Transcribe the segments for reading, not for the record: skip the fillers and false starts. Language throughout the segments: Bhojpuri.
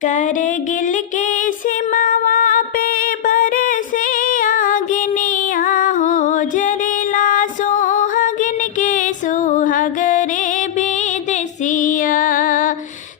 करगिल के सिमावा पे बरसे आगनिया हो, जरेला सोहागिन के सुहागरे विदेसिया।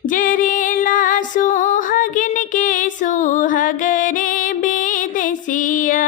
जरेला सोहागिन के सुहागरे विदेसिया।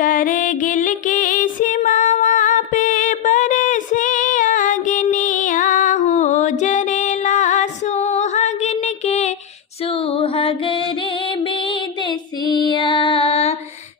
करगिल के सिमावा पे बरसे आगनिया हो, जरेला सोहागिन के सुहागरे विदेसिया।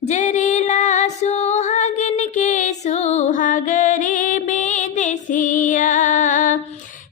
जरेला सोहागिन के सुहागरे विदेसिया।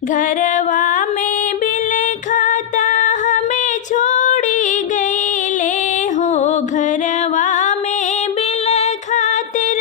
घरवा में बिल खाता हमें छोड़ी गईले हो, घरवा में बिल खातिर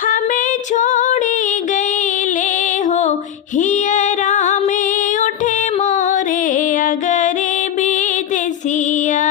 हमें छोड़ी गईले हो। हियरा में उठे मोरे अगरे विदेसिया।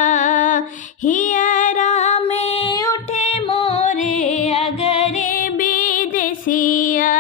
हियरा में उठे मोरे अगरे विदेसिया।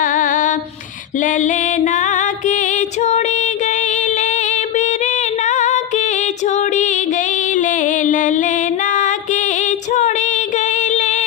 ललना के छोड़ी गईले, बिरना के छोड़ी गईले। ललना के छोड़ी गईले,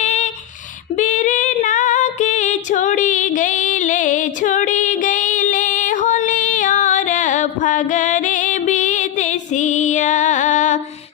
बिरना के छोड़ी गईले। छोड़ी गईले होली और फगरे विदेसिया।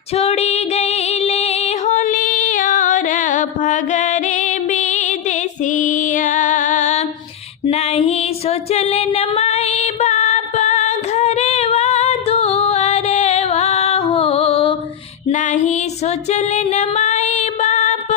छोड़ी गईले होली और फगरे विदेसिया। नहीं सोचल न माई बाप घरवा दुआरवा हो, नहीं सोचल न माई बाप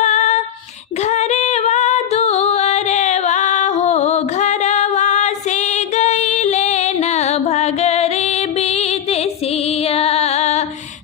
घरवा दुआरवा हो। घरवा से गईले न भगरे विदेसिया।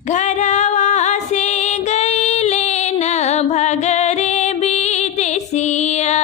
घरवा से गईले न भगरे विदेसिया।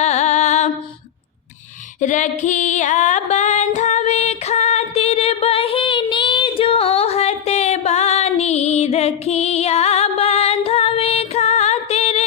रखिया बंधावे खातिर बहिनी जोहत बानी। रखिया बंधावे खातिर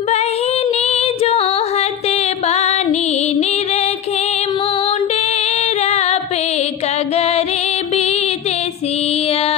बहिनी जोहत बानी। निरखे मुंडेरा पे कगरे विदेसिया।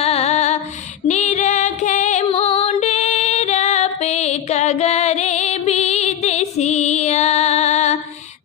निरखे मुंडेरा पे कगरे विदेसिया।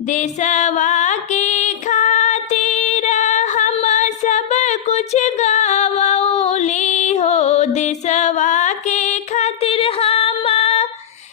देशवा के खातिर हम सब कुछ गवौली हो। देशवा के खातिर हम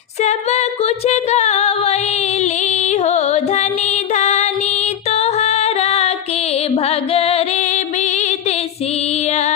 सब कुछ गवैली हो। धनी धनी तोहरा के भगरे विदेसिया।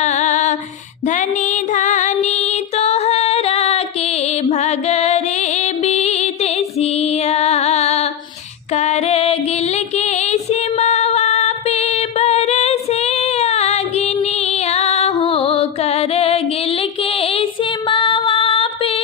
धनी धनी तोहरा के भगरे विदेसिया। करगिल के सिमावा पे बरसे आगनिया हो, करगिल के सिमावा पे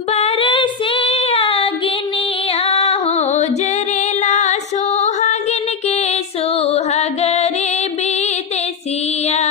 बरसे आगनिया हो। जरेला सोहागिन के सुहागरे विदेसिया।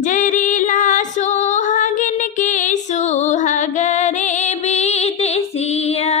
जरेला सोहागिन के सुहागरे विदेसिया।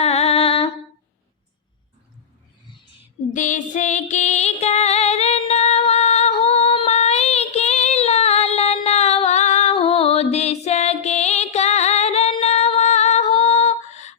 देश के करनवा हो, माई के लालनवा हो। देश के करनवा हो,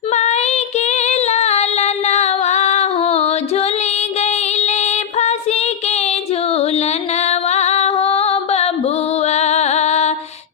माई के लालनवा हो। झूली गईले फांसी के झूलनवा हो बबुआ।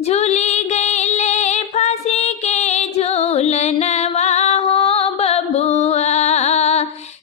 झूली गईले फांसी के झूलनवा हो बबुआ।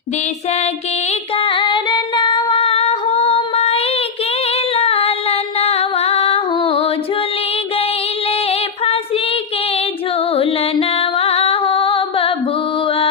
देश के करनवा हो, माई के लालनवा हो। झूली गईले फांसी के झूलनवा हो बबुआ।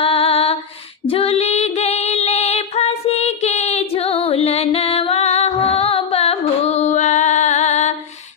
झूली गईले फांसी के झूलनवा हो बबुआ।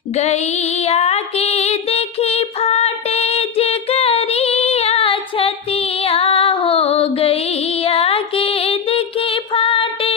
गैया के देखी फाटे जिगरिया छतिया हो। गैया के देखी फाटे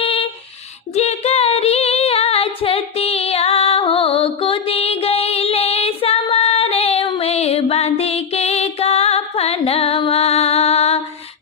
जिगरिया छतिया हो। कूदी गईले समारे में बांध के काफनवा।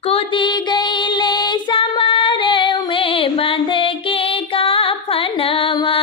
कूदी गईले समारे में बांध के काफनवा।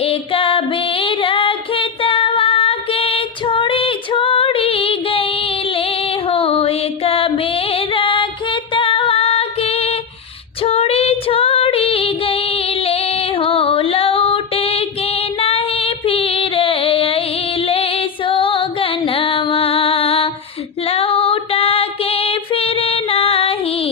एक बेर खेतवा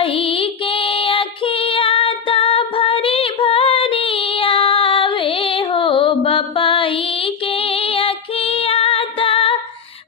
बपाई के अखियाता भरी भरी आवे हो, बपाई के अखियाता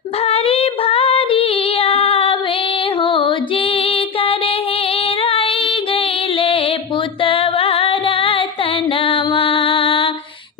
भरी भरी आवे हो। जे कर हेराई गईले पुतवा रतनवा,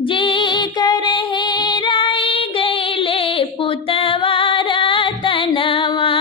जे कर हेराई गईले पुतवा रतनवा।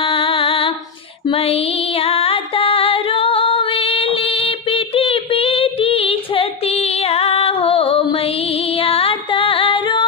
मैया तारो वेली पीटी पीटी छतिया हो, मैया तारो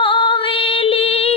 वेली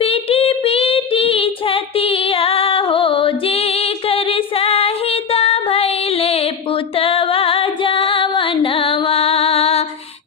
पीटी पीटी छतिया हो। जे कर सहिता भैले पुतवा जवनवा,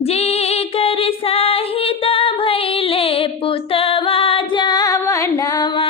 जे कर सहिता भैले पुतवा जवनवा।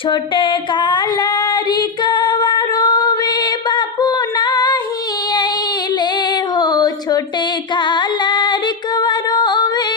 छोटे कालरिकवा रोवे बापू नाही अइले हो, छोटे कालरिकवा रोवे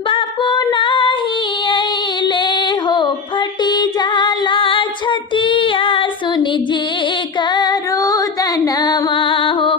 बापू नाही अइले हो। फटी जाला छतिया सुन जे करो दनवा हो,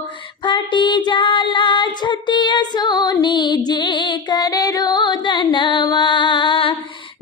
फटी जाला छतिया सुनी जे करो दनवा।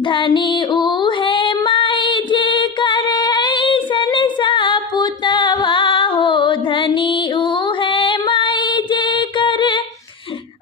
धनी उहे माई जे कर ऐसन सा पुतवा हो, धनी उहे माई जे कर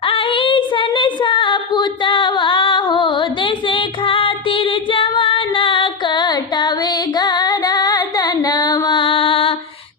ऐसन सा पुतवा हो। देश खातिर जवाना कटावे गरदनवा,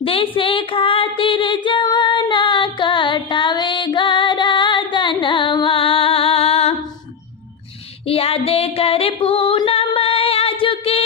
देश खातिर जवाना कटावे गरदनवा। याद कर पूनम आजू के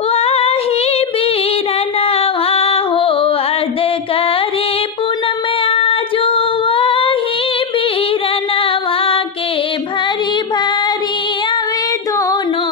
वाही बीरनवा हो, याद करे पूनम आजू वाही बीरनवा के। भरी भरी आवे दोनों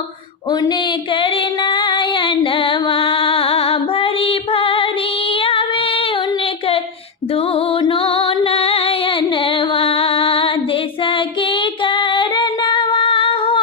उन्हें कर नयनवा, भरी भरी आवे उनकर दोनों नयनवा। देश के करनवा हो,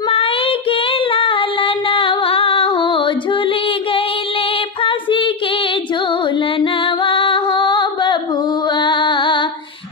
माई के लालनवा हो, झूली गईले फांसी के झूलनवा हो बबुआ,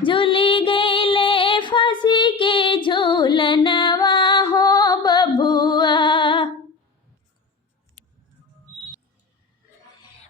झूली गईले फांसी के झूलनवा हो बबुआ।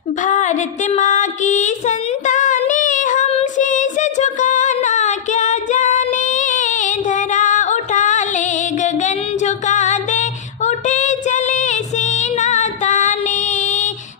भारत माँ की संताने हम शीश झुकाना क्या जाने, धरा उठा ले गगन झुका दे उठे चले सीना ताने,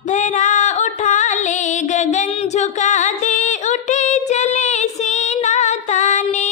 धरा उठा ले गगन झुका दे उठे चले सीना ताने।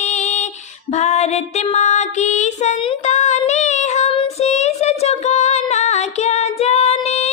भारत माँ की संताने हम शीश झुकाना क्या जाने,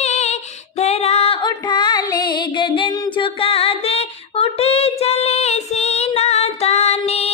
धरा उठा ले गगन झुका दे उठे चले सीना ताने,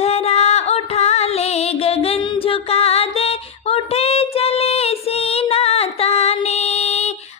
धरा उठा ले गगन झुका दे उठे चले सीना ताने।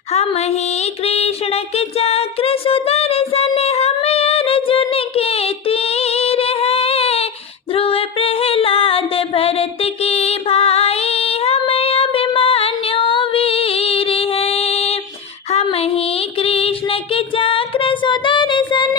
हम ही कृष्ण के चक्र सुदर्शन, हम अर्जुन के तीर है, ध्रुव प्रहलाद भरत के भाई, हम अभिमन्यु वीर है। हम ही कृष्ण के चक्र सुदर्शन,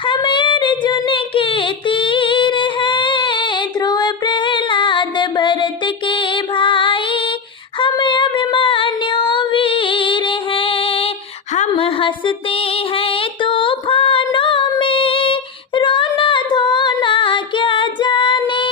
हम अर्जुन के तीर है, ध्रुव प्रहलाद भरत के भाई, हम अभिमन्यु वीर है। हम हंसते हैं तूफानों में, रोना धोना क्या जाने,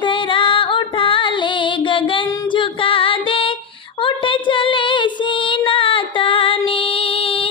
धरा उठा ले गगन झुका दे उठ चले सीना ताने,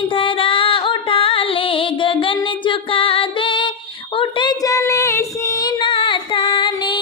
धरा उठा ले गगन झुका दे उठ चले सीना ताने।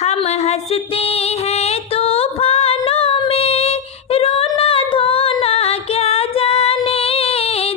हम हंसते हैं तूफानों में, रोना धोना क्या जाने,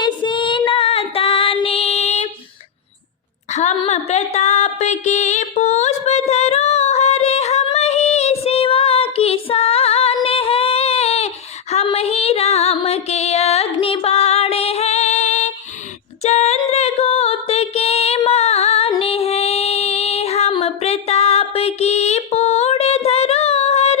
की पूर्ण धरोहर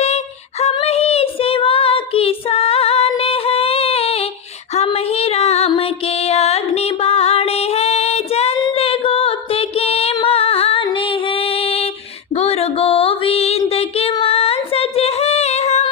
हम ही सिवा किसान है। हम ही राम के अग्नि बाण है, चंद्रगुप्त के मान है। गुरु गोविंद के वंशज है हम,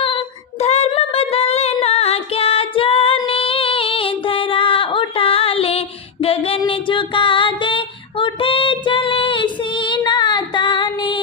धर्म बदलना क्या जाने। धरा उठा ले गगन झुका दे, उठे चले सीना ताने।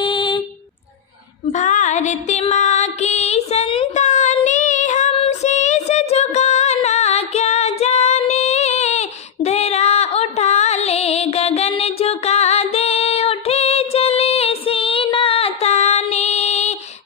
भारत माँ की संताने हम, शीश झुकाना क्या जाने। धरा उठा ले गगन झुका दे, उठे चले सीना ताने।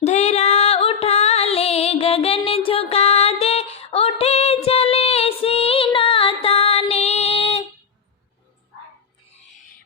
धरा उठा ले गगन झुका दे, उठे चले सीना ताने।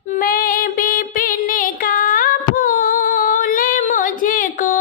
मैं विपिन का फूल, मुझको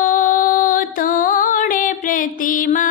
तोड़े प्रतिमा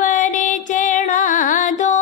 पर चढ़ा दो।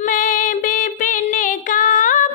मैं विपिन का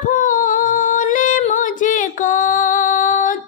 फूल, मुझको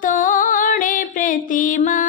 तोड़े प्रतिमा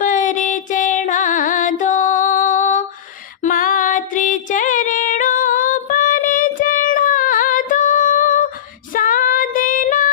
पर चढ़ा दो। मातृ चरणों पर चढ़ा दो, साधना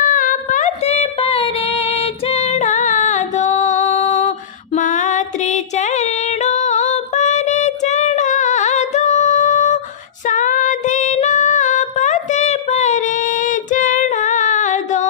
पथ पर चढ़ा दो। मातृ चरणों पर चढ़ा दो, साधना पथ पर चढ़ा दो।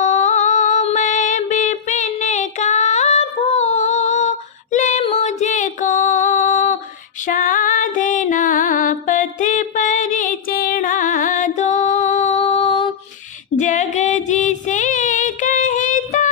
मैं विपिन का फूल, मुझको साधना पथ पर चढ़ा दो। जग जिसे कहता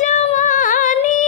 जवानी,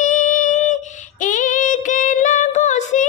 एक लघु सी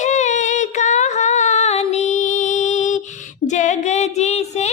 है कहानी। जग जिसे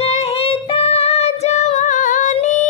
कहता जवानी,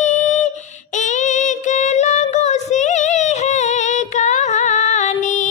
एक लघु सी है कहानी।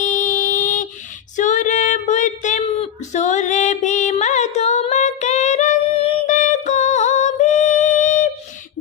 सुरभि मधुम करंद को भी,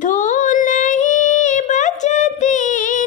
धूल ही बचती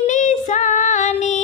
निशानी।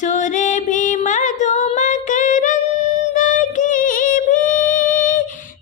सुरभि मधुम करंद की भी,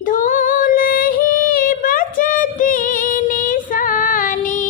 धूल ही बचती निशानी।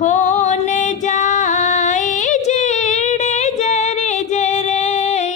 हो न जाए जीर्ण जर जर,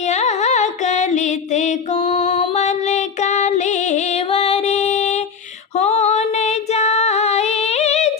यह कलित कोमल कलेवरे। हो न जाए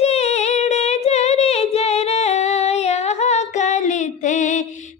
जीर्ण जर जर, यह कलित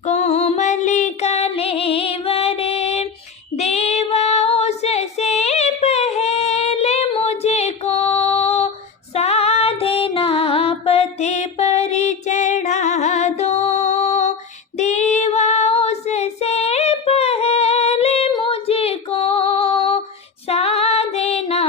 कोमल कलेवरे। देवा उससे पहले मुझको साधना पथ पर चढ़ा दो। देवा उससे पहले मुझको साधना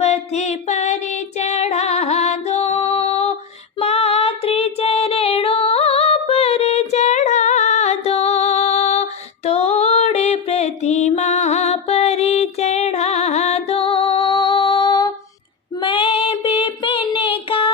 पथ पर चढ़ा दो। मातृ चरणों पर चढ़ा दो, तोड़ प्रतिमा पर चढ़ा दो। मैं विपिन का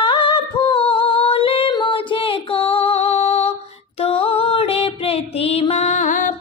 फूल, मुझको तोड़ प्रतिमा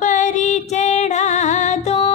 पर चढ़ा दो।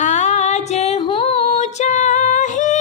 आज हूँ चाहे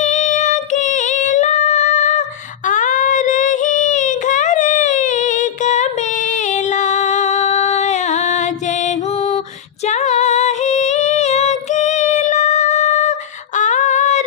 अकेला, आ रही घर कबेला। आज हूँ चाहे अकेला, आ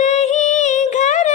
रही घर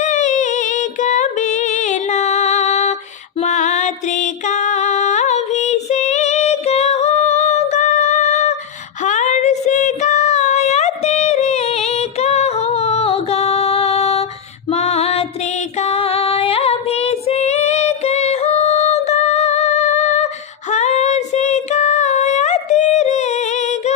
कबेला। मातृ का अभिषेक होगा,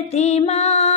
धरती माँ